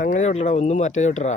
അങ്ങനെ ചവിട്ടടാ, ഒന്നും മറ്റേ ചവിട്ടടാ,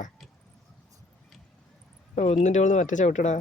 ഒന്നിൻ്റെ ഒന്ന് മറ്റേ ചവിട്ടടാ.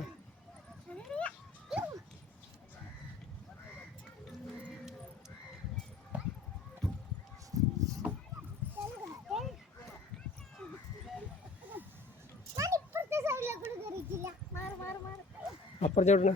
അപ്പുറം ചവിട്ടണ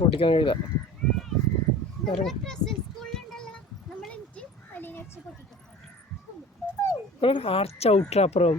പൊട്ടിക്കാൻ കഴിയില്ല. ആർച്ചൗട്ട അപ്പുറം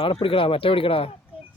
ആടെ പിടിക്കടാ, മറ്റേ പിടിക്കടാ,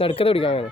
നടുക്കത്തെ പിടിക്കാം. അങ്ങനെ